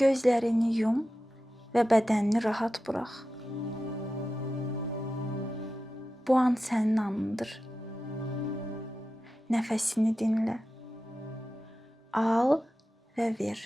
Gözlərini yum və bədənini rahat burax. Bu an sənin anındır. Nəfəsini dinlə. Al və ver.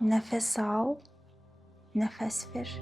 Nəfəs al, nəfəs ver.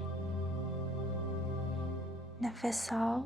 Nəfəs al,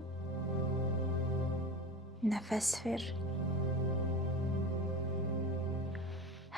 nəfəs ver.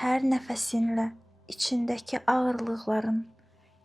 Hər nəfəsinlə içindəki ağırlıqların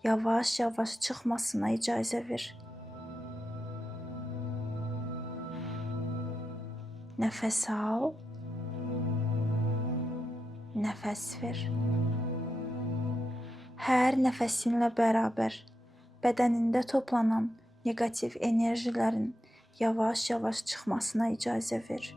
yavaş-yavaş çıxmasına icazə ver. Nəfəs al, nəfəs ver. Hər nəfəsinlə bərabər bədənində toplanan negativ enerjilərin yavaş-yavaş çıxmasına icazə ver.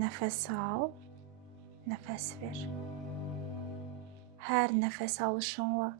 Nəfəs al, nəfəs ver. Hər nəfəs alışınla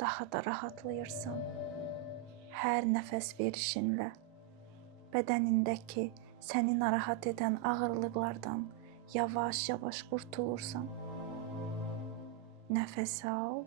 daha da rahatlayırsan. Hər nəfəs verişinlə bədənindəki səni narahat edən ağırlıqlardan yavaş-yavaş qurtulursan. Nəfəs al,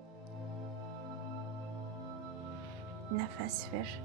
nəfəs ver.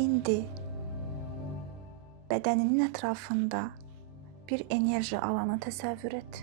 İndi bədəninin ətrafında bir enerji alanı təsəvvür et.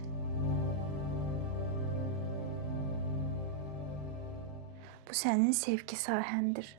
Bu sənin sevgi sahəndir.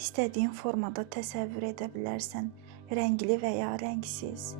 İstədiyin formada təsəvvür edə bilərsən, rəngli və ya rəngsiz.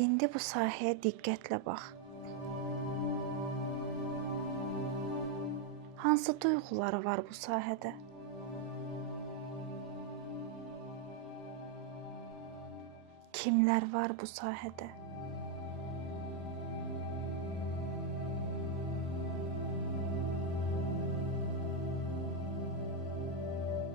İndi bu sahəyə diqqətlə bax. Hansı duyğuları var bu sahədə? Kimlər var bu sahədə?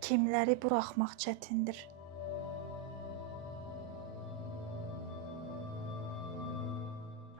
Kimləri buraxmaq çətindir?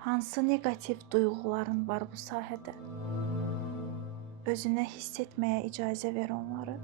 Hansı negativ duyğuların var bu sahədə? Özünə hiss etməyə icazə ver onları.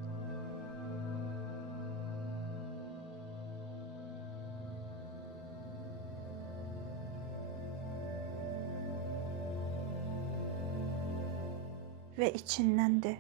Və içindən de,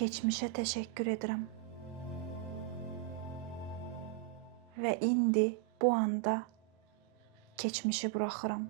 keçmişə təşəkkür edirəm. Və indi bu anda keçmişi buraxıram.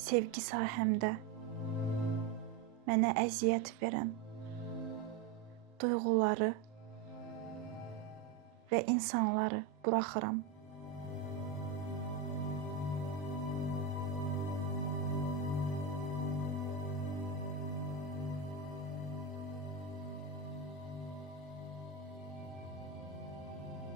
Sevgi sahəmdə mənə əziyyət verən duyğuları və insanları buraxıram.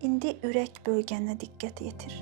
İndi ürək bölgənə diqqət yetir.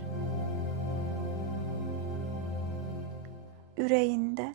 Ürəyində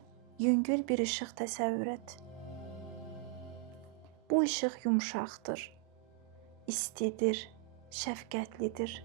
yüngül bir işıq təsəvvür et. Bu işıq yumşaqdır, istidir, şəfqətlidir,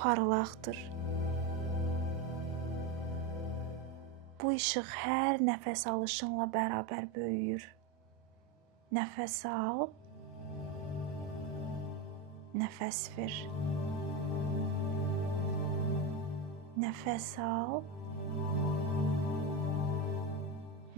parlaqdır. Bu işıq hər nəfəs alışınla bərabər böyüyür. Nəfəs al, nəfəs ver. Nəfəs al,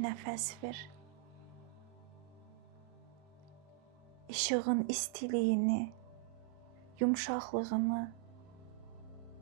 nəfəs ver. İşığın istiliyini, yumşaqlığını,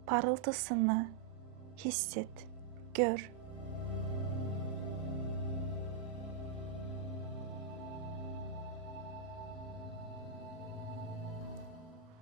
parıltısını hiss et, gör.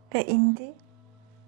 Və indi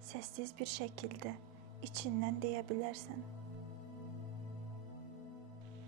səssiz bir şəkildə içindən deyə bilərsən.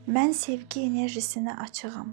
Mən sevgi enerjisinə açığam.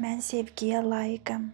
Mən sevgiyə layiqəm.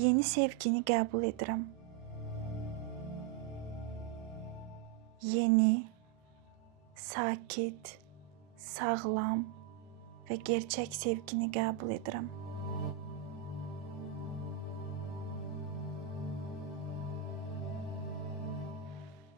Yeni sevgini qəbul edirəm. Yeni, sakit, sağlam və gerçək sevgini qəbul edirəm.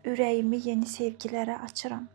Ürəyimi yeni sevgilərə açıram.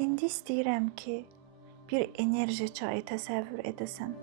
İndi istəyirəm ki, bir enerji çayı təsəvvür edəsən.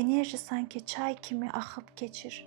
Enerji sanki çay kimi axıb keçir.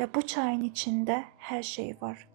Və bu çayın içində hər şey var.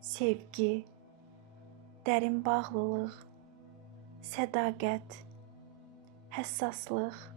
Sevgi, dərin bağlılıq, sədaqət, həssaslıq.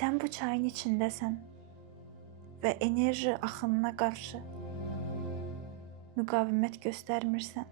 Sən bu çayın içindəsən və enerji axınına qarşı müqavimət göstərmirsən.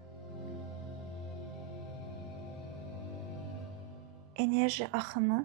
Enerji axını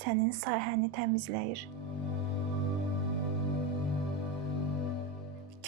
sənin sahəni təmizləyir.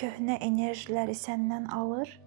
Köhnə enerjiləri səndən alır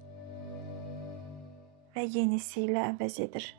və yenisi ilə əvəz edir.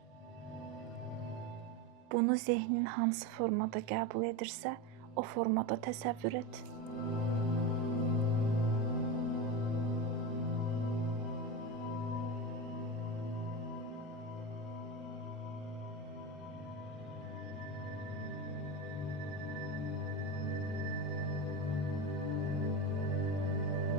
Bunu zehnin hansı formada qəbul edirsə, o formada təsəvvür et.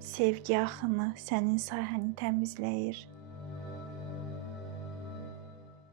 Sevgi axını sənin sahəni təmizləyir.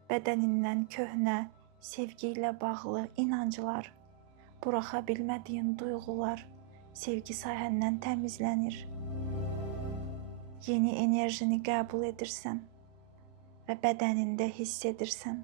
Bədənindən köhnə, sevgi ilə bağlı inanclar, buraxa bilmədiyin duyğular sevgi sahəndən təmizlənir. Yeni enerjini qəbul edirsən və bədənində hiss edirsən.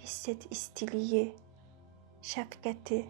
Hiss et istiliyi, şəfqəti.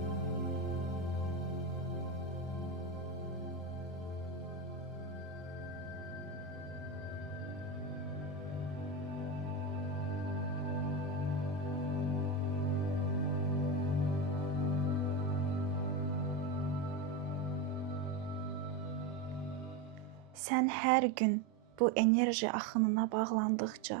Sən hər gün bu enerji axınına bağlandıqca,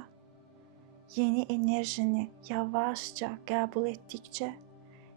yeni enerjini yavaşca qəbul etdikcə,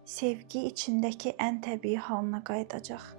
sevgi içindəki ən təbii halına qayıdacaq.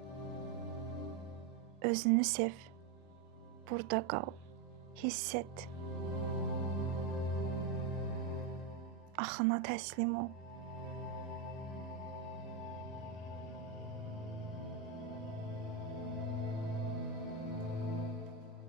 Özünü sev, burada qal, hiss et. Axına təslim ol.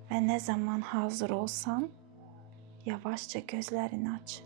Və nə zaman hazır olsan, yavaşca gözlərini aç.